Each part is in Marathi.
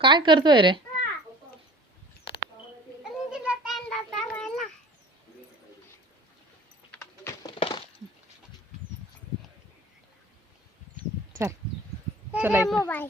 काय करतोय रे? चल चला इकडे.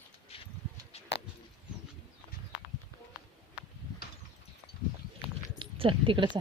चल तिकडे चल.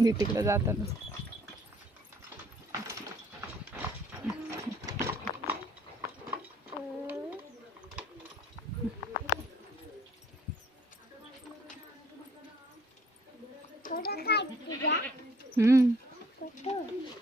मी तिकडे जाताना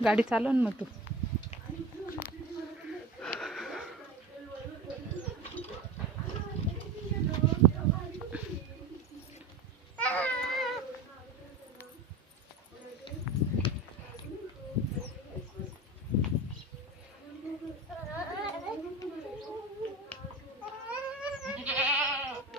गाडी चालव ना मग तू.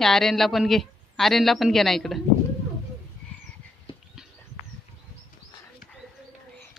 आर्यनला पण घे. आर्यनला पण घे ना इकडं.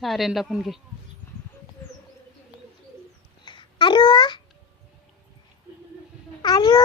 आर्यनला पण घे. आरू आरू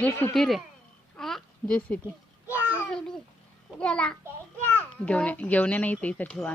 जेसीपी रे. जेसीपी घेऊन नाही ते इथं ठेवा.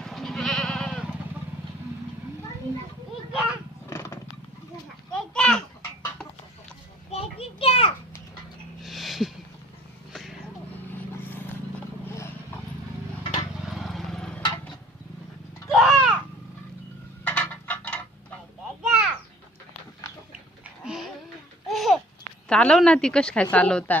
चालव ना ती. कश काय चालवता?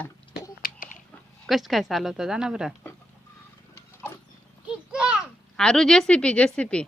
कश काय चालवता? जा ना बरं. आरू जेसीपी जेसीपी.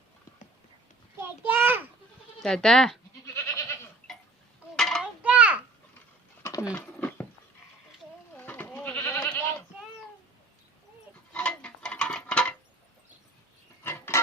दादा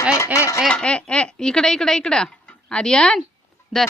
ए ए ए ए इकडे इकडे इकडं. आर्यन धर.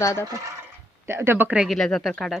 दादा का त्या बकऱ्या गेल्या जातात काढत.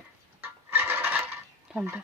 थांबता.